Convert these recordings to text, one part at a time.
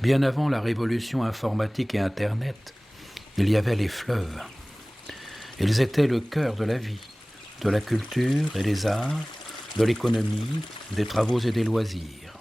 Bien avant la révolution informatique et Internet, il y avait les fleuves. Ils étaient le cœur de la vie, de la culture et des arts, de l'économie, des travaux et des loisirs.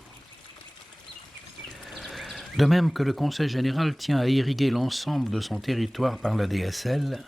De même que le Conseil général tient à irriguer l'ensemble de son territoire par la DSL,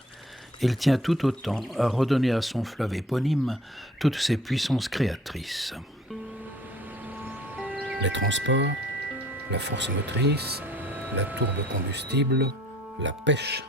il tient tout autant à redonner à son fleuve éponyme toutes ses puissances créatrices. Les transports, la force motrice, la tourbe combustible, la pêche,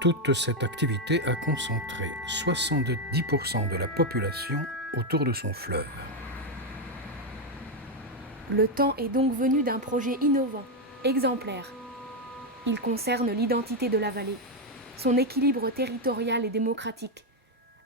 toute cette activité a concentré 70% de la population autour de son fleuve. Le temps est donc venu d'un projet innovant, exemplaire. Il concerne l'identité de la vallée, son équilibre territorial et démocratique,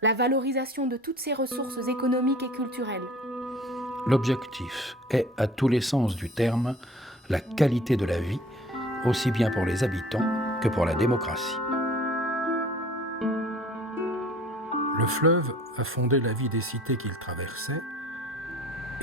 la valorisation de toutes ses ressources économiques et culturelles. L'objectif est, à tous les sens du terme, la qualité de la vie, aussi bien pour les habitants que pour la démocratie. Le fleuve a fondé la vie des cités qu'il traversait.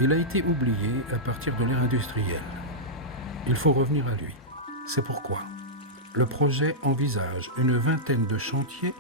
Il a été oublié à partir de l'ère industrielle. Il faut revenir à lui. C'est pourquoi le projet envisage une vingtaine de chantiers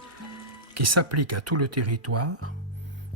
qui s'appliquent à tout le territoire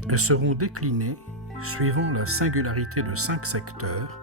et seront déclinés suivant la singularité de 5 secteurs,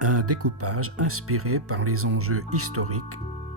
un découpage inspiré par les enjeux historiques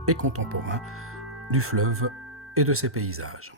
et contemporains du fleuve et de ses paysages.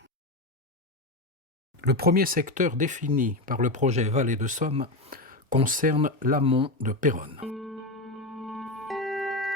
Le premier secteur défini par le projet Vallée de Somme concerne l'amont de Péronne.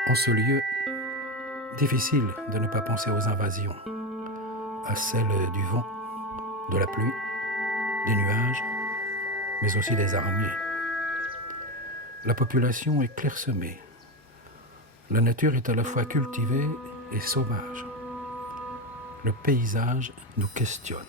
En ce lieu, difficile de ne pas penser aux invasions, à celles du vent, de la pluie, des nuages, mais aussi des armées. La population est clairsemée. La nature est à la fois cultivée et sauvage. Le paysage nous questionne.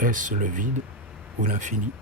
Est-ce le vide ou l'infini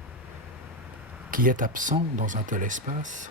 qui est absent dans un tel espace,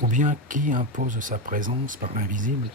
ou bien qui impose sa présence par l'invisible?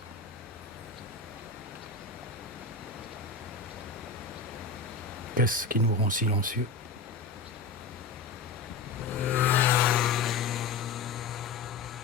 Qu'est-ce qui nous rend silencieux?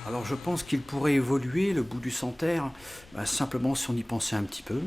Alors je pense qu'il pourrait évoluer, le bout du Santerre, simplement si on y pensait un petit peu,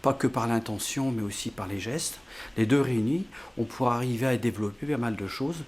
pas que par l'intention, mais aussi par les gestes. Les deux réunis, on pourra arriver à développer pas mal de choses.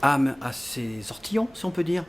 Âme à ses ortillons, si on peut dire.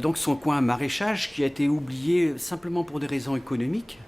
Donc son coin maraîchage qui a été oublié simplement pour des raisons économiques,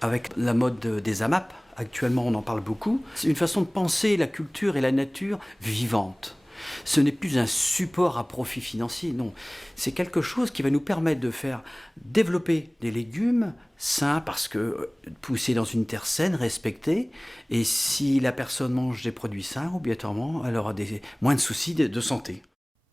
avec la mode des AMAP. Actuellement, on en parle beaucoup. C'est une façon de penser la culture et la nature vivante. Ce n'est plus un support à profit financier, non. C'est quelque chose qui va nous permettre de faire développer des légumes sains parce que poussés dans une terre saine, respectée. Et si la personne mange des produits sains, obligatoirement, elle aura moins de soucis de santé.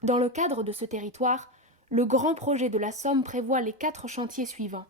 Dans le cadre de ce territoire, le grand projet de la Somme prévoit les 4 chantiers suivants.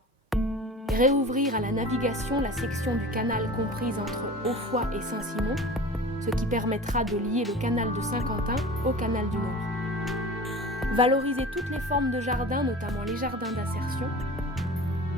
Réouvrir à la navigation la section du canal comprise entre Hautfoy et Saint-Simon, ce qui permettra de lier le canal de Saint-Quentin au canal du Nord. Valoriser toutes les formes de jardins, notamment les jardins d'insertion.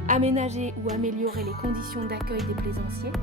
Aménager ou améliorer les conditions d'accueil des plaisanciers.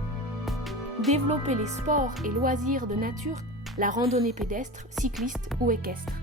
Développer les sports et loisirs de nature, la randonnée pédestre, cycliste ou équestre.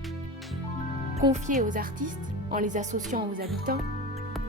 Confier aux artistes, en les associant aux habitants,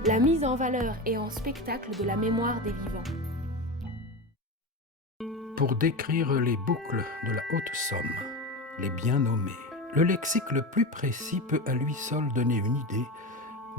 la mise en valeur et en spectacle de la mémoire des vivants. Pour décrire les boucles de la Haute-Somme, les bien nommées, le lexique le plus précis peut à lui seul donner une idée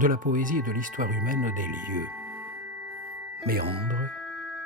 de la poésie et de l'histoire humaine des lieux. Méandres,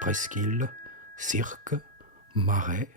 presqu'îles, cirques, marais,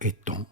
étangs,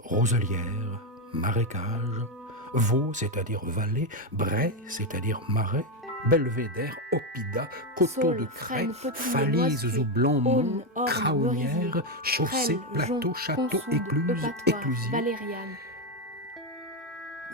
roselières, marécages, vaux, c'est-à-dire vallées, brais, c'est-à-dire marais, belvédère, oppida, coteaux de craie, falaises ou blancs monts, craonnières, chaussées, plateaux, châteaux, écluses, éclusiers.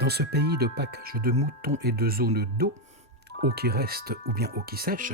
Dans ce pays de pacage de moutons et de zones d'eau, eau qui reste ou bien eau qui sèche,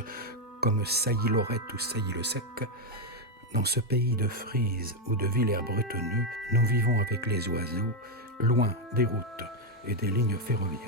comme Sailly-Lorette ou Sailly-le-Sec, dans ce pays de Frise ou de Villers-Bretonneux, nous vivons avec les oiseaux, loin des routes et des lignes ferroviaires.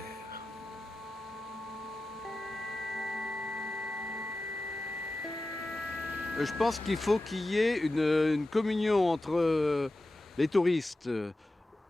Je pense qu'il faut qu'il y ait une communion entre les touristes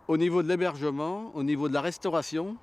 au niveau de l'hébergement, au niveau de la restauration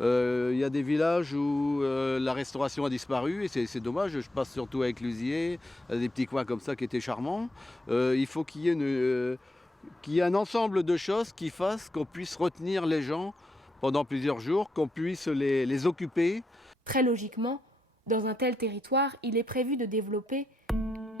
Il y a des villages où la restauration a disparu et c'est dommage. Je passe surtout avec Lusier, des petits coins comme ça qui étaient charmants. Il faut qu'il y ait un ensemble de choses qui fassent qu'on puisse retenir les gens pendant plusieurs jours, qu'on puisse les occuper. Très logiquement, dans un tel territoire, il est prévu de développer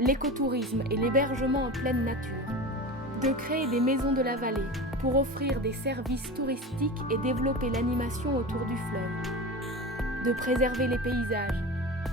l'écotourisme et l'hébergement en pleine nature, de créer des maisons de la vallée pour offrir des services touristiques et développer l'animation autour du fleuve, de préserver les paysages,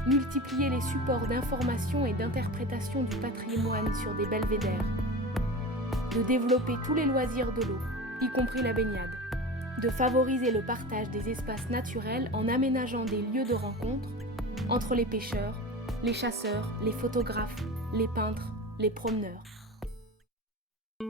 multiplier les supports d'information et d'interprétation du patrimoine sur des belvédères, de développer tous les loisirs de l'eau, y compris la baignade, de favoriser le partage des espaces naturels en aménageant des lieux de rencontre entre les pêcheurs, les chasseurs, les photographes, les peintres, les promeneurs.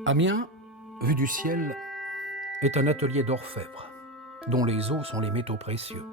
Amiens, vue du ciel, est un atelier d'orfèvre, dont les os sont les métaux précieux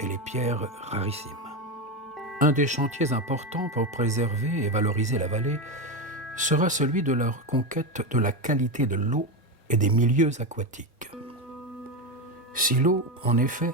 et les pierres rarissimes. Un des chantiers importants pour préserver et valoriser la vallée sera celui de la reconquête de la qualité de l'eau et des milieux aquatiques. Si l'eau, en effet,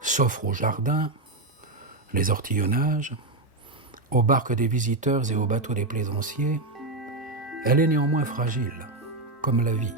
s'offre aux jardins, les ortillonnages, aux barques des visiteurs et aux bateaux des plaisanciers, elle est néanmoins fragile, comme la vie,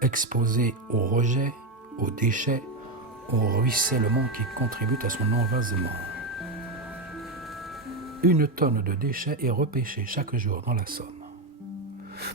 exposée aux rejets, aux déchets, au ruissellement qui contribuent à son envasement. 1 tonne de déchets est repêchée chaque jour dans la Somme.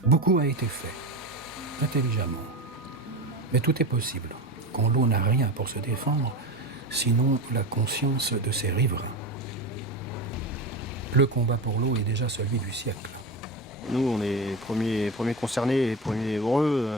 Beaucoup a été fait, intelligemment. Mais tout est possible, quand l'eau n'a rien pour se défendre, sinon la conscience de ses riverains. Le combat pour l'eau est déjà celui du siècle. Nous, on est les premiers concernés, les premiers heureux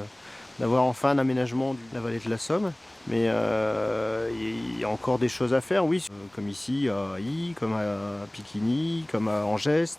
d'avoir enfin un aménagement de la vallée de la Somme. Mais il y a encore des choses à faire, oui. Comme ici à Ailly, comme à Piquigny, comme à Angeste.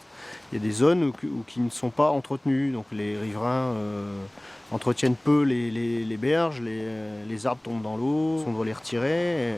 Il y a des zones qui ne sont pas entretenues. Donc les riverains entretiennent peu les berges, les arbres tombent dans l'eau, on doit les retirer. Et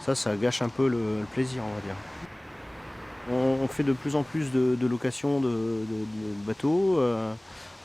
ça gâche un peu le plaisir, on va dire. On fait de plus en plus de locations de bateaux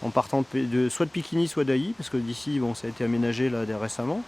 en partant soit de Piquigny, soit d'Ailly, parce que d'ici, bon, ça a été aménagé là, récemment.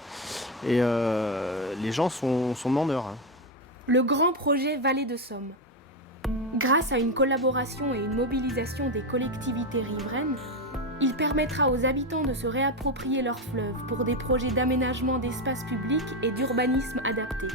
Et les gens sont demandeurs. Hein. Le grand projet Vallée de Somme. Grâce à une collaboration et une mobilisation des collectivités riveraines, il permettra aux habitants de se réapproprier leur fleuve pour des projets d'aménagement d'espaces publics et d'urbanisme adapté.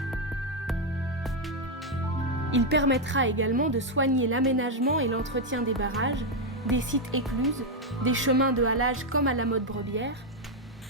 Il permettra également de soigner l'aménagement et l'entretien des barrages, des sites écluses, des chemins de halage comme à la mode Brebière,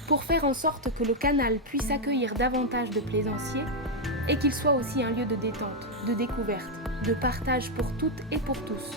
pour faire en sorte que le canal puisse accueillir davantage de plaisanciers et qu'il soit aussi un lieu de détente, de découverte, de partage pour toutes et pour tous.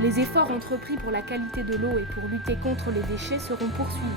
Les efforts entrepris pour la qualité de l'eau et pour lutter contre les déchets seront poursuivis.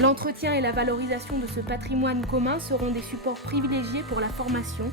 L'entretien et la valorisation de ce patrimoine commun seront des supports privilégiés pour la formation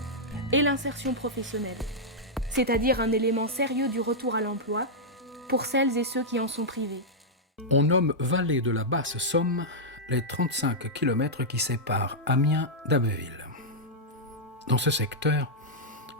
et l'insertion professionnelle, c'est-à-dire un élément sérieux du retour à l'emploi pour celles et ceux qui en sont privés. On nomme vallée de la Basse Somme les 35 km qui séparent Amiens d'Abbeville. Dans ce secteur,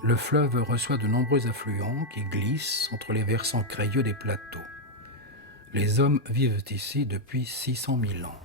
le fleuve reçoit de nombreux affluents qui glissent entre les versants crayeux des plateaux. Les hommes vivent ici depuis 600 000 ans.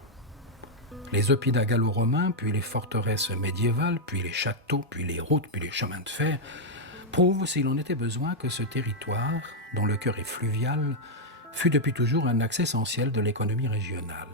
Les oppidums gallo-romains, puis les forteresses médiévales, puis les châteaux, puis les routes, puis les chemins de fer, prouvent, s'il en était besoin, que ce territoire, dont le cœur est fluvial, fut depuis toujours un axe essentiel de l'économie régionale.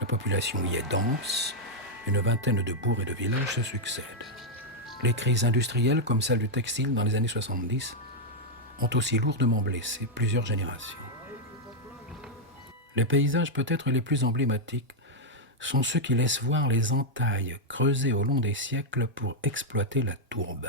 La population y est dense, une vingtaine de bourgs et de villages se succèdent. Les crises industrielles, comme celle du textile dans les années 70, ont aussi lourdement blessé plusieurs générations. Les paysages peut-être les plus emblématiques sont ceux qui laissent voir les entailles creusées au long des siècles pour exploiter la tourbe.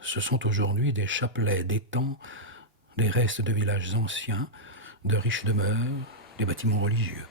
Ce sont aujourd'hui des chapelets d'étangs, des restes de villages anciens, de riches demeures, des bâtiments religieux.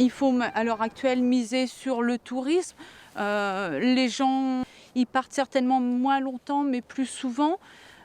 Il faut à l'heure actuelle miser sur le tourisme. Les gens y partent certainement moins longtemps, mais plus souvent.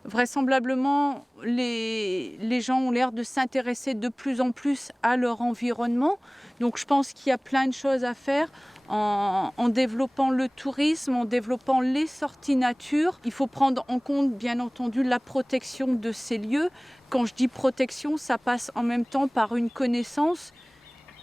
Vraisemblablement, les gens ont l'air de s'intéresser de plus en plus à leur environnement. Donc je pense qu'il y a plein de choses à faire en développant le tourisme, en développant les sorties nature. Il faut prendre en compte, bien entendu, la protection de ces lieux. Quand je dis protection, ça passe en même temps par une connaissance.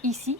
Ici,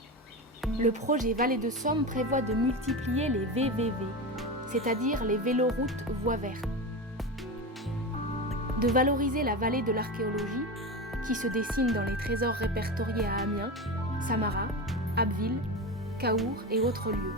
le projet Vallée de Somme prévoit de multiplier les VVV, c'est-à-dire les véloroutes voies vertes. De valoriser la vallée de l'archéologie, qui se dessine dans les trésors répertoriés à Amiens, Samara, Abbeville, Cahors et autres lieux.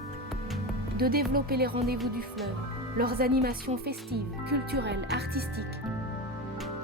De développer les rendez-vous du fleuve, leurs animations festives, culturelles, artistiques.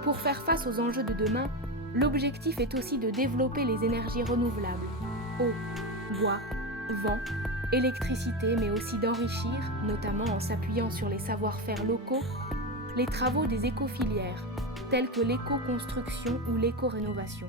Pour faire face aux enjeux de demain, l'objectif est aussi de développer les énergies renouvelables, eau, bois, vent, électricité, mais aussi d'enrichir, notamment en s'appuyant sur les savoir-faire locaux, les travaux des écofilières, tels que l'éco-construction ou l'éco-rénovation.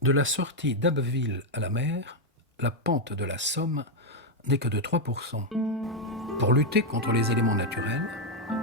De la sortie d'Abbeville à la mer, la pente de la Somme n'est que de 3%. Pour lutter contre les éléments naturels,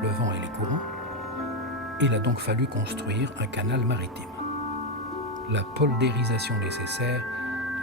le vent et les courants, il a donc fallu construire un canal maritime. La poldérisation nécessaire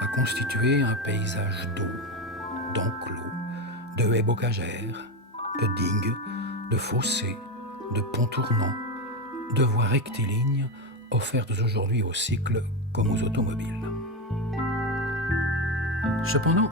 a constitué un paysage d'eau, d'enclos, de haies bocagères, de digues, de fossés, de ponts tournants, de voies rectilignes offertes aujourd'hui aux cycles comme aux automobiles. Cependant,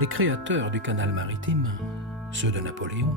les créateurs du canal maritime, ceux de Napoléon,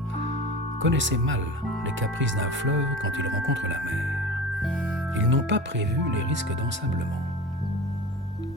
connaissaient mal les caprices d'un fleuve quand il rencontre la mer. Ils n'ont pas prévu les risques d'ensablement.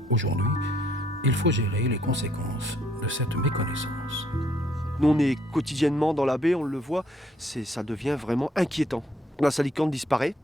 Aujourd'hui, il faut gérer les conséquences de cette méconnaissance. Nous, on est quotidiennement dans la baie, on le voit, ça devient vraiment inquiétant. La salicante disparaît,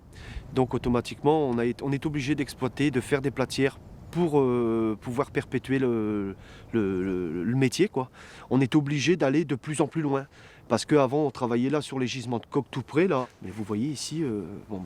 donc automatiquement, on est obligé d'exploiter, de faire des platières pour pouvoir perpétuer le métier, quoi. On est obligé d'aller de plus en plus loin. Parce qu'avant, on travaillait là sur les gisements de coque tout près, là. Mais vous voyez ici,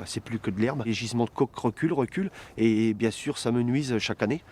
c'est plus que de l'herbe. Les gisements de coque reculent, et bien sûr, ça me nuise chaque année.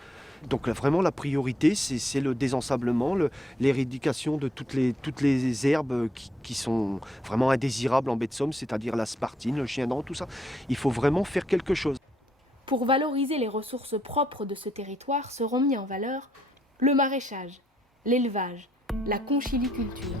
Donc là, vraiment, la priorité, c'est le désensablement, l'éradication de toutes les herbes qui sont vraiment indésirables en baie de Somme, c'est-à-dire la spartine, le chien-dent, tout ça. Il faut vraiment faire quelque chose. Pour valoriser les ressources propres de ce territoire seront mis en valeur le maraîchage, l'élevage, la conchiliculture.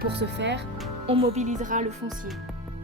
Pour ce faire, on mobilisera le foncier,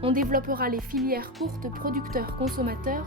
on développera les filières courtes producteurs-consommateurs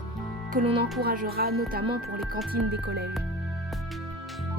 que l'on encouragera notamment pour les cantines des collèges.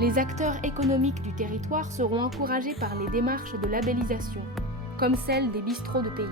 Les acteurs économiques du territoire seront encouragés par les démarches de labellisation, comme celle des bistrots de pays.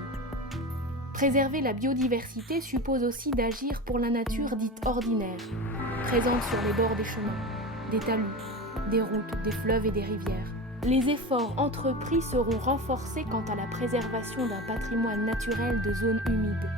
Préserver la biodiversité suppose aussi d'agir pour la nature dite ordinaire, présente sur les bords des chemins, des talus, des routes, des fleuves et des rivières. Les efforts entrepris seront renforcés quant à la préservation d'un patrimoine naturel de zones humides,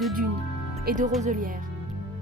de dunes et de roselières,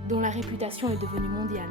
dont la réputation est devenue mondiale.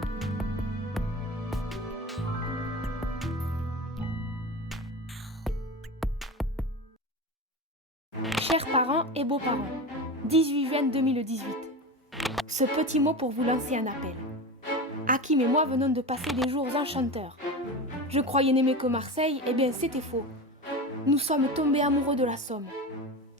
Chers parents et beaux-parents, 18 juin 2018. Ce petit mot pour vous lancer un appel. Hakim et moi venons de passer des jours enchanteurs. Je croyais n'aimer que Marseille, eh bien c'était faux. Nous sommes tombés amoureux de la Somme.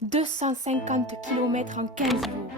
250 km en 15 jours.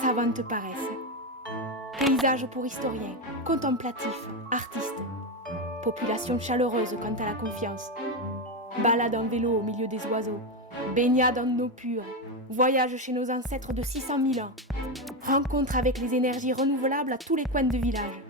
Savante paresse. Paysage pour historiens, contemplatifs, artistes. Population chaleureuse quant à la confiance. Balade en vélo au milieu des oiseaux. Baignade en eau pure. Voyage chez nos ancêtres de 600 000 ans. Rencontre avec les énergies renouvelables à tous les coins de village.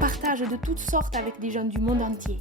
Partage de toutes sortes avec des gens du monde entier.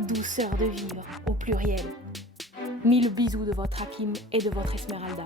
Douceur de vivre au pluriel. 1000 bisous de votre Hakim et de votre Esmeralda.